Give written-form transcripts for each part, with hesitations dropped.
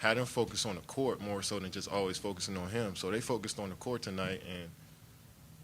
had them focus on the court more so than just always focusing on him. So they focused on the court tonight, and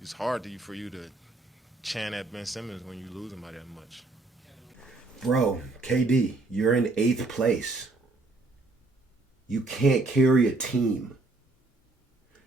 it's hard for you to chant at Ben Simmons when you lose him by that much. Bro, KD, you're in 8th place. You can't carry a team.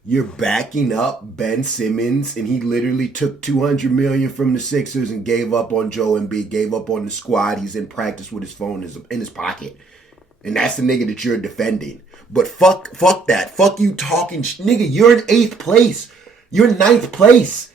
You're backing up Ben Simmons, and he literally took $200 million from the Sixers and gave up on Joe Embiid, gave up on the squad. He's in practice with his phone in his pocket. And that's the nigga that you're defending. But fuck that. Fuck you talking. Nigga, you're in 8th place. You're in 9th place.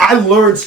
I learned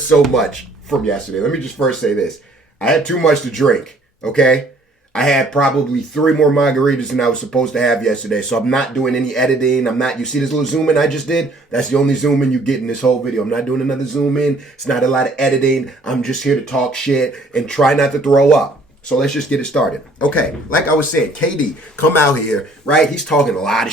so much from yesterday. Let me just first say this. I had too much to drink, okay? I had probably 3 more margaritas than I was supposed to have yesterday, so I'm not doing any editing. You see this little zoom in I just did? That's the only zoom in you get in this whole video. I'm not doing another zoom in. It's not a lot of editing. I'm just here to talk shit and try not to throw up. So let's just get it started. Okay, like I was saying, KD, come out here, right? He's talking a lot of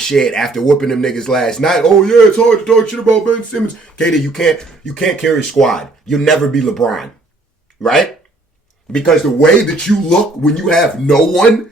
shit after whooping them niggas last night. Oh yeah, it's hard to talk shit about Ben Simmons. KD, you can't carry a squad. You'll never be LeBron, right? Because the way that you look when you have no one,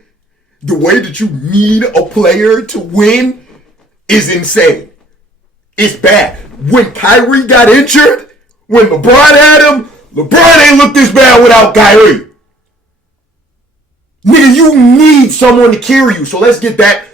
the way that you need a player to win is insane. It's bad. When Kyrie got injured, when LeBron had him, LeBron ain't looked this bad without Kyrie. Nigga, you need someone to carry you. So let's get that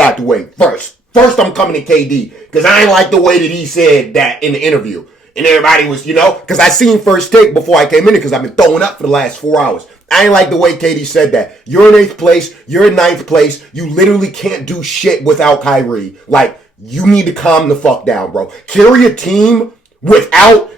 out the way first. First, I'm coming to KD because I ain't like the way that he said that in the interview. And everybody was, because I seen First Take before I came in because I've been throwing up for the last 4 hours. I ain't like the way KD said that. You're in 8th place. You're in 9th place. You literally can't do shit without Kyrie. Like, you need to calm the fuck down, bro. Carry a team without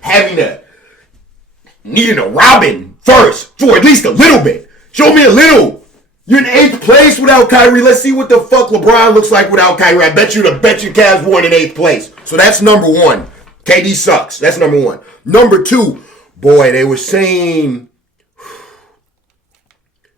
needing a Robin first for at least a little bit. Show me a little. You're in 8th place without Kyrie. Let's see what the fuck LeBron looks like without Kyrie. I bet you Cavs won in 8th place. So that's number 1. KD sucks. That's number 1. Number 2, boy, they were saying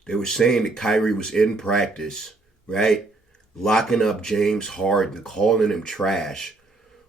that Kyrie was in practice, right? Locking up James Harden, calling him trash,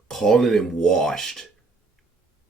calling him washed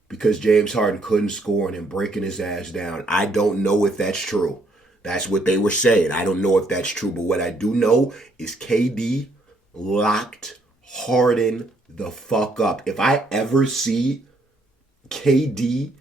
because James Harden couldn't score and him breaking his ass down. I don't know if that's true. That's what they were saying. I don't know if that's true, but what I do know is KD locked Harden the fuck up. If I ever see Kyrie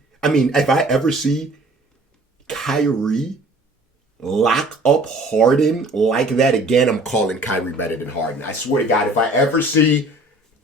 lock up Harden like that again, I'm calling Kyrie better than Harden. I swear to God, if I ever see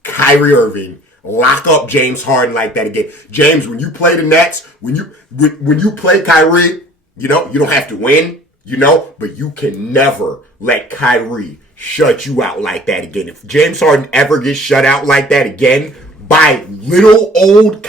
Kyrie Irving lock up James Harden like that again. James, when you play the Nets, when you play Kyrie, you don't have to win, but you can never let Kyrie shut you out like that again. If James Harden ever gets shut out like that again by little old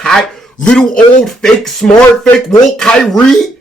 fake smart, fake woke Kyrie,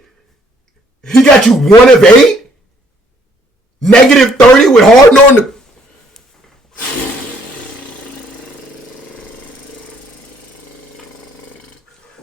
he got you 1 of 8, -30 with Harden on the.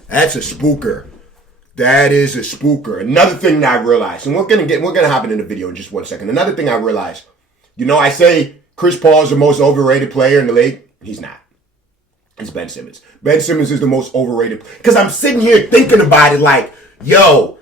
That's a spooker. That is a spooker. Another thing that I realized, and we're gonna hop into the video in just 1 second. Another thing I realized, I say Chris Paul is the most overrated player in the league. He's not. It's Ben Simmons. Ben Simmons is the most overrated. Because I'm sitting here thinking about it like, yo,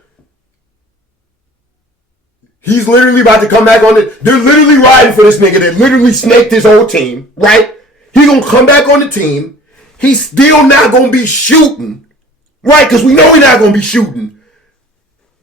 he's literally about to come back on it. They're literally riding for this nigga that literally snaked his whole team, right? He's going to come back on the team. He's still not going to be shooting, right? Because we know he's not going to be shooting. And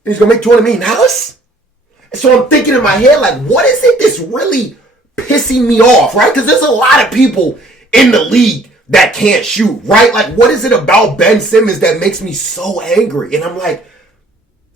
he's going to make $20 million. And so I'm thinking in my head, like, what is it that's really pissing me off, right? Because there's a lot of people in the league that can't shoot, right? Like, what is it about Ben Simmons that makes me so angry? And I'm like,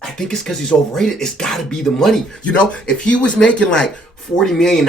I think it's because he's overrated. It's got to be the money. If he was making like $40 million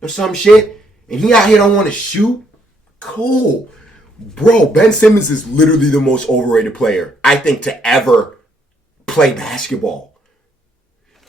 or some shit, and he out here don't want to shoot, cool. Bro, Ben Simmons is literally the most overrated player, I think, to ever play basketball.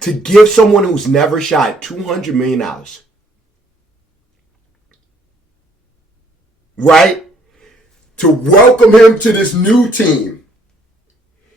To give someone who's never shot $200 million, right? To welcome him to this new team.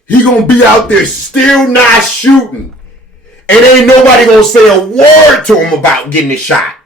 He gonna be out there still not shooting. And ain't nobody gonna say a word to him about getting a shot.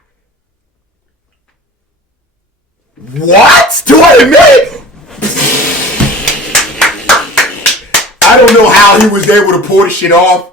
What? $200 million? I don't know how he was able to pull the shit off.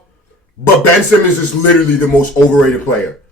But Ben Simmons is literally the most overrated player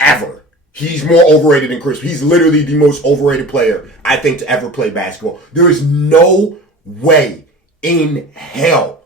ever. He's more overrated than Chris. He's literally the most overrated player, I think, to ever play basketball. There is no way in hell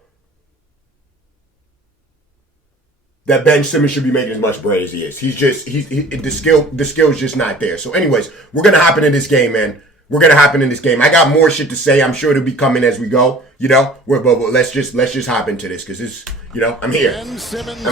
that Ben Simmons should be making as much bread as he is. The skill is just not there. So anyways, we're going to hop into this game, man. We're going to hop into this game. I got more shit to say. I'm sure it'll be coming as we go, you know. But let's just hop into this because this, you know, I'm here. I'm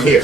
here.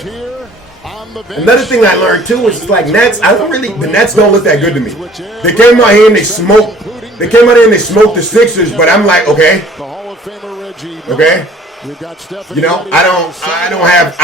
Another thing I learned too is like Nets. The Nets don't look that good to me. They came out here and they smoked. They came out here and they smoked the Sixers, but I'm like, okay. You know, I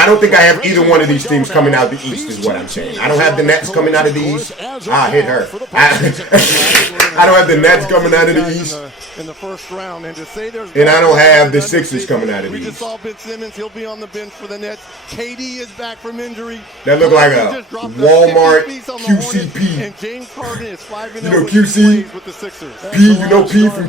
don't think I have either one of these teams coming out the East is what I'm saying. I don't have the Nets coming out of the East. I hit her. I don't have the Nets coming out of the East. In the first round, and to say there's and I don't have the Sixers coming out of the East. We just saw Ben Simmons. He'll be on the bench for the Nets. KD is back from injury. That looked like a Walmart QCP. And James Harden is 5-0 you know QC? With the Sixers. P, you know P from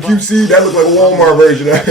QC? That looked like a Walmart version of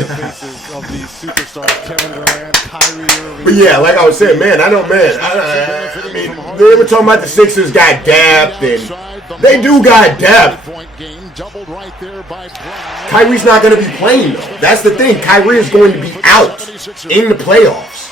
these superstars, Kevin Durant, Kyrie Irving. But yeah, like I was saying, man, I mean, they were talking about the Sixers got depth, and they do got depth. Kyrie's not going to be playing, though. That's the thing. Kyrie is going to be out in the playoffs.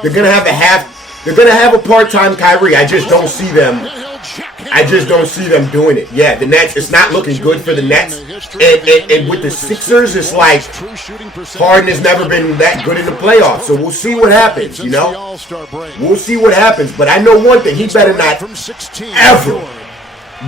They're going to have a part-time Kyrie. I just don't see them doing it. Yeah, the Nets, it's not looking good for the Nets. And with the Sixers, it's like Harden has never been that good in the playoffs. So we'll see what happens, you know? We'll see what happens. But I know one thing. He better not ever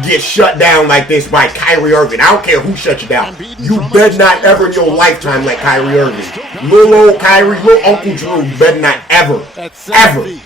get shut down like this by Kyrie Irving. I don't care who shuts you down. You better not ever in your lifetime like Kyrie Irving. Little old Kyrie, little Uncle Drew, you better not ever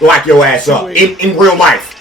lock your ass up in real life.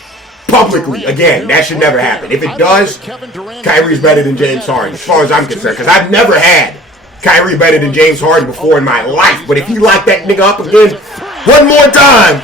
Publicly, again, that should never happen. If it does, Kyrie's better than James Harden, as far as I'm concerned. Because I've never had Kyrie better than James Harden before in my life. But if he locked that nigga up again one more time,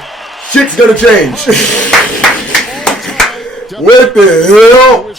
shit's gonna change. What the hell?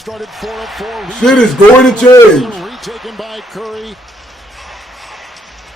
Shit is going to change. Retaken by Curry.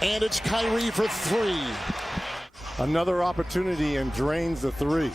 And it's Kyrie for three. Another opportunity and drains the three.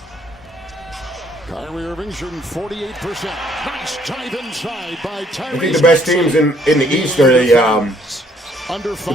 Kyrie Irving shooting 48%. Nice dive inside by Tyrese. I think the best teams in the East are the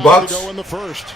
Bucks. To go in the first.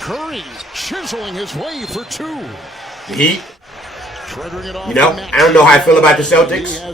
Curry chiseling his way for two. The Heat. You know, I don't know how I feel about the Celtics. I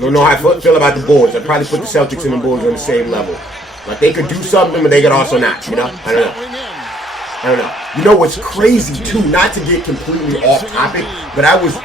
don't know how I feel about the Bulls. I'd probably put the Celtics and the Bulls on the same level. Like, they could do something, but they could also not, you know? I don't know. You know what's crazy, too, not to get completely off topic, but I was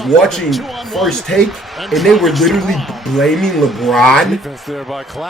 watching First Take, and they were literally blaming LeBron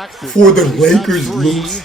for the Lakers lose.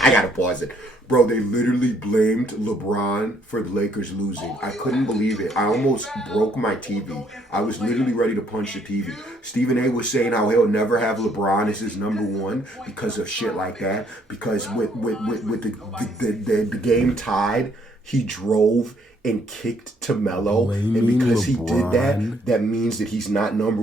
I gotta pause it. Bro, they literally blamed LeBron for the Lakers losing. I couldn't believe it. I almost broke my TV. I was literally ready to punch the TV. Stephen A. was saying how he'll never have LeBron as his number one because of shit like that. Because with the game tied, he drove and kicked to Melo. And because he did that, that means that he's not number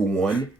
one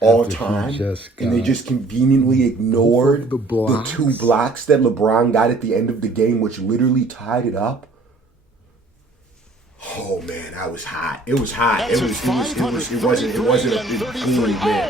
all time, and they just conveniently ignored the two blocks that LeBron got at the end of the game, which literally tied it up. Oh man, I was hot. It was hot. It wasn't a big man.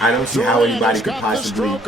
I don't see how anybody could possibly blame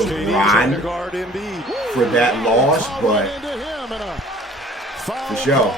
LeBron for that loss, but for sure.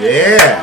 Yeah.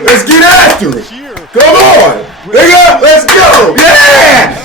Let's get after it. Come on. Nigga, let's go. Yeah.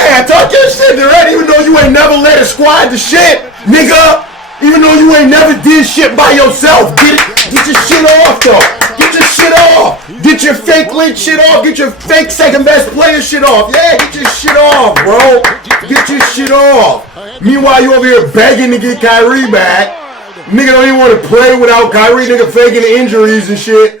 Talk your shit, Durant, even though you ain't never led a squad to shit, nigga. Even though you ain't never did shit by yourself. Get your shit off, though. Get your shit off. Get your fake lit shit off. Get your fake second best player shit off. Yeah, get your shit off, bro. Get your shit off. Meanwhile, you over here begging to get Kyrie back. Nigga don't even want to play without Kyrie. Nigga faking the injuries and shit.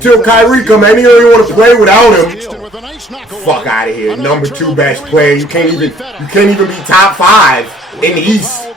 Till Kyrie come in, nigga don't even want to play without him. Fuck out of here. Number 2 best player. You can't even be top 5 in the East.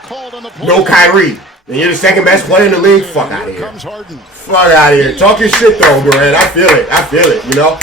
No Kyrie. And you're the second best player in the league? Fuck out of here. Fuck out of here. Talk your shit though, Durant. I feel it, you know?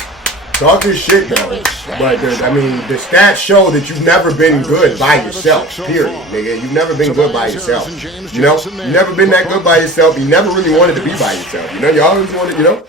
Talk your shit though. But the stats show that you've never been good by yourself. Period, nigga. You've never been good by yourself. You know, you've never been that good by yourself. You never really wanted to be by yourself. You know, you always wanted, you know.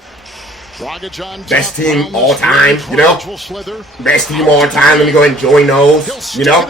Best team all time, you know. Best team all time. Let me go ahead and join those, you know.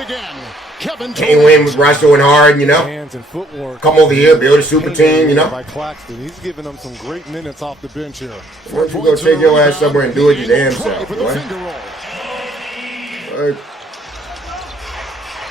Can't win with Russell and Harden, you know. Hands and footwork. Come over here, build a super team, you know. By Claxton. He's giving them some great minutes off the bench here. Why don't you go take your ass somewhere and do it your damn self, boy?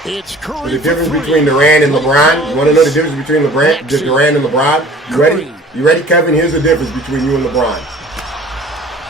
It's Curry. The difference between Durant and LeBron. You want to know the difference between Durant and LeBron? You ready? You ready, Kevin? Here's the difference between you and LeBron.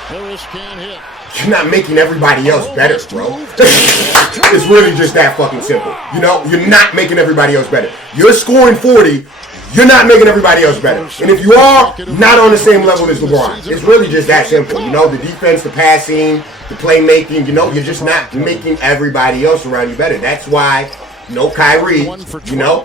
Harris can't hit. You're not making everybody else better, bro. It's really just that fucking simple. You know, you're not making everybody else better. You're scoring 40. You're not making everybody else better. And if you are, not on the same level as LeBron. It's really just that simple. You know, the defense, the passing, the playmaking, you know, you're just not making everybody else around you better. That's why no Kyrie, you know.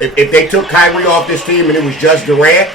If they took Kyrie off this team and it was just Durant,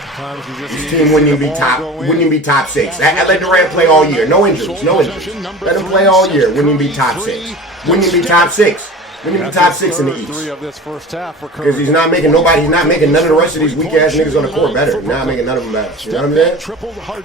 this team wouldn't even be top 6. I let Durant play all year. No injuries. Let him play all year. Wouldn't even be top 6. Wouldn't even be top 6. Wouldn't even be top 6 in the East. Because he's not making none of the rest of these weak ass niggas on the court better. He's not making none of them better. You know what I'm saying?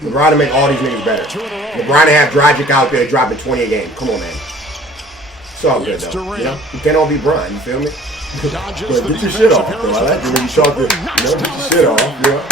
LeBron to make all these niggas better. LeBron to have Dragic out there dropping 20 a game. Come on, man. It's all good though. You know? You can't all be Bron, you feel me? But get your shit off, though. I like it when you talk to, you know, get your shit off, you know?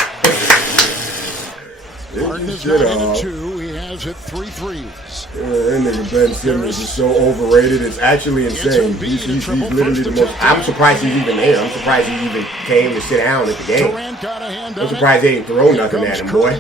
Harden is not in 2. He has hit 3 threes. That nigga Ben Simmons is so overrated. It's actually insane. He's literally the most. I'm surprised he's even there. I'm surprised he even came to sit down at the game. I'm surprised they didn't throw nothing at him, boy.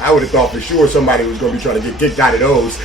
I would have thought for sure somebody was going to be trying to get kicked out of those.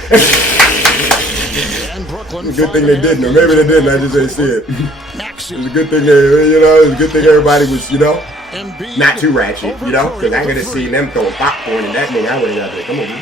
It's a good thing they didn't, or maybe they didn't. I just didn't see it. It's a good thing it's a good thing everybody was, you know, not too ratchet, you know, because I could have seen them throwing popcorn and that nigga. I would have got there. Come on, dude.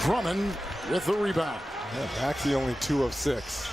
Drummond with the rebound. Yeah, Maxey only 2 of 6.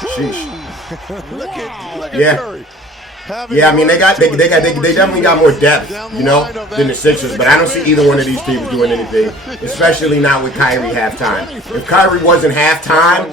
Sheesh. Look at Curry. Yeah, I mean they definitely got more depth, you know, than the Sixers. But I don't see either one of these teams doing anything, especially not with Kyrie halftime. If Kyrie wasn't halftime,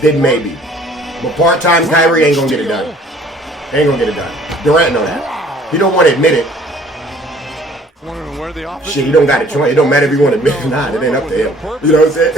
then maybe. But part-time Kyrie ain't gonna get it done. Ain't gonna get it done. Durant know that. He don't want to admit it. Shit, he don't got a choice. It don't matter if he want to admit it or not. It ain't up to him. You know what I'm saying?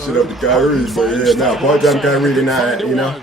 Shit up to Kyrie, but yeah, now part-time Kyrie, they're not, you know.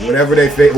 Whoever they face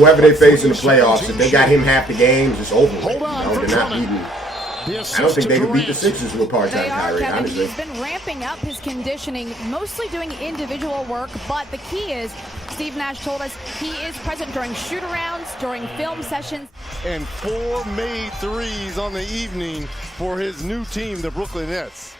in the playoffs, if they got him half the games, it's over. You know, they're not beating. I don't think they could beat the Sixers with part-time Kyrie, Kevin, honestly. he's been ramping up his conditioning, mostly doing individual work, but the key is, Steve Nash told us, he is present during shoot-arounds, during film sessions. And 4 made threes on the evening for his new team, the Brooklyn Nets.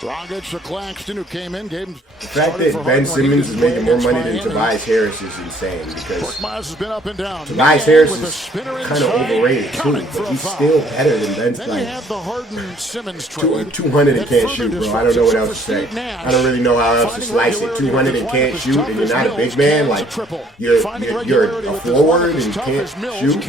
Dragic to Claxton, who came in, gave him. The fact that Ben Simmons is making more money than Tobias Harris is insane because Miles has been up and down. Tobias Harris is kind of overrated too, but he's still better than Ben. Then you have the Harden Simmons trade. 200 and can't shoot, bro. I don't know what else to say. I don't really know how else to slice it. 200 and can't shoot, and you're not a big man. Like you're a forward and you can't shoot.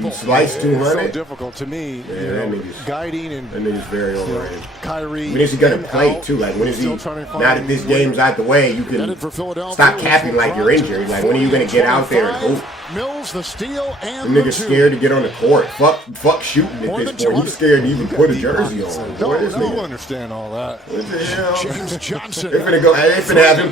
You slice 200. So difficult to me. Yeah, that nigga's guiding and that nigga's very overrated. Kyrie. When is he gonna play too? Like when is he? Now that this game's out the way, you can stop capping like you're injured. Like when are you gonna get out there and hoop? Mills, the steal, and The nigga's scared to get on the court. Fuck shooting at this point. He's scared to even put a jersey on. Boy, this I don't nigga. understand all that. What the hell? James Johnson. They finna have him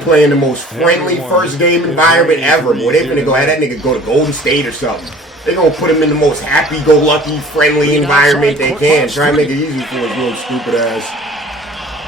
playing the most friendly first game environment ever. Boy, they finna go have that nigga go to Golden State or something. They gonna put him in the most happy-go-lucky, friendly environment they can. Try and make it easy for his little stupid ass.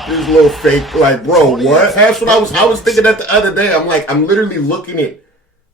This little fake, like, bro, what? That's what I was thinking that the other day. I'm like, I'm literally looking at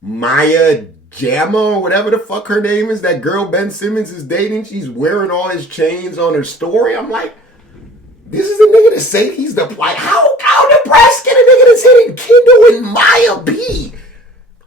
Maya Jama or whatever the fuck her name is. That girl Ben Simmons is dating. She's wearing all his chains on her story. I'm like, this is a nigga to say he's the, like, how depressed can a nigga that's hitting Kendall and Maya be?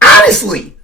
Honestly,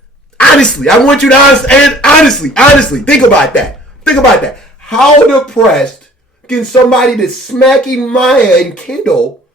I want you to honestly, think about that. Think about that. How depressed can somebody that's smacking Maya and Kendall,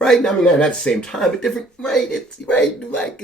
right? I mean, not at the same time, but different, right? It's right, like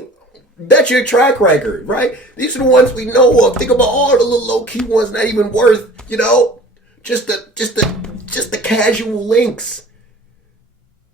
that's your track record, right? These are the ones we know of. Think about all the little low key ones, not even worth, you know, Just the casual links.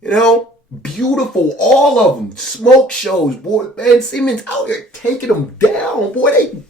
You know? Beautiful, all of them. Smoke shows, boy. Ben Simmons out here taking them down, boy. They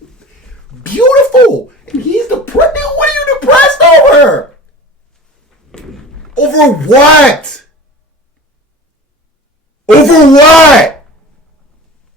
beautiful. And he's the what are you depressed over? Over what? Over what?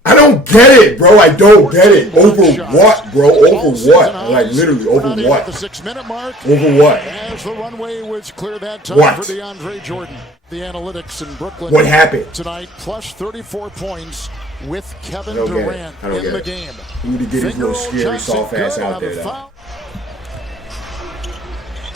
I don't get it, bro. I don't get it. Over what, bro? Over what? Like literally, over what? The 6-minute mark. Over what? As the runway was clear that time What? for DeAndre Jordan. The analytics in Brooklyn. What happened? Tonight, plus 34 points with Kevin I don't get it. Durant I don't in get the it. game. You need to get his Finger little roll scary Johnson soft ass good out on there, the though. foul.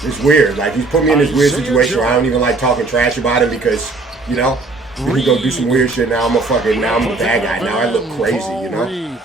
It's weird. Like, he's put me in this weird situation where I don't even like talking trash about him because, you know, he go do some weird shit. Now I'm a bad guy. Now I look crazy, you know?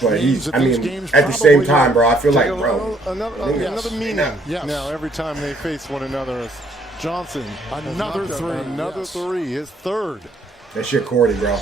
But he's, I mean, at the same time, bro, I feel like, bro. Another meaning. Yes. Now, every time they face one another, it's Johnson. Another three. Another Yes. three. His third. That shit corny, bro.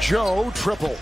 Joe triple.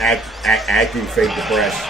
Acting fake depressed.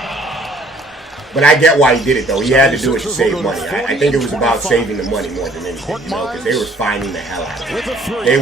But I get why he did it, though. He had to do it to save money. I think it was about saving the money more than anything, you know, because they were fining the hell out of him. They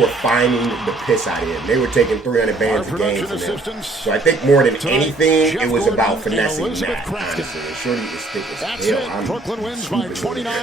were fining the piss out of him. They were taking 300 bands a game from him. So I think more than anything, it was about finessing Matt, honestly. And Shorty is thick as That's hell. it. Brooklyn wins by stupid. 29.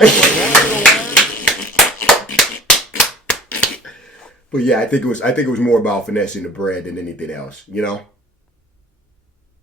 But yeah, I think it was more about finessing the bread than anything else, you know?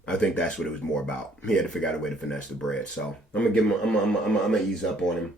I think that's what it was more about. He had to figure out a way to finesse the bread. So I'm gonna give him. I'm gonna ease up on him.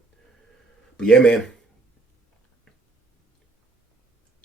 But yeah, man.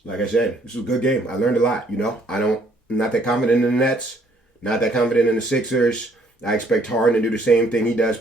Like I said, this was a good game. I learned a lot. You know, I'm not that confident in the Nets. Not that confident in the Sixers. I expect Harden to do the same thing he does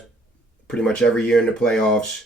pretty much every year in the playoffs.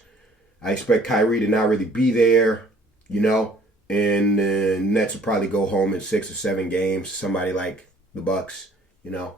I expect Kyrie to not really be there. You know, and the Nets will probably go home in 6 or 7 games. Somebody like the Bucks. You know.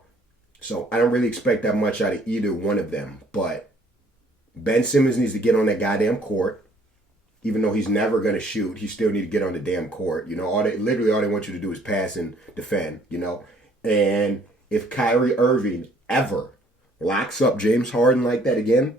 So I don't really expect that much out of either one of them. But Ben Simmons needs to get on that goddamn court. Even though he's never going to shoot, he still needs to get on the damn court. You know, literally all they want you to do is pass and defend, you know. And if Kyrie Irving ever locks up James Harden like that again,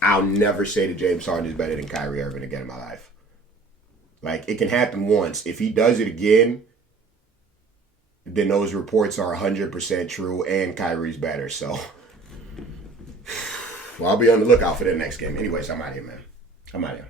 I'll never say that James Harden is better than Kyrie Irving again in my life. Like, it can happen once. If he does it again, then those reports are 100% true and Kyrie's better. So, well, I'll be on the lookout for that next game. Anyways, I'm out here, man. I'm out here.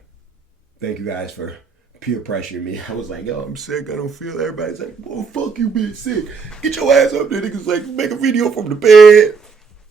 Thank you guys for peer pressuring me. I was like, yo, I'm sick. I don't feel. Everybody's like, well, fuck you being sick. Get your ass up there. Niggas like, make a video from the bed.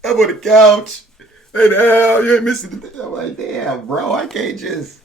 I'm on the couch. Hey, the hell, you ain't missing the. I'm like, damn, bro, I can't just.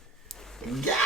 God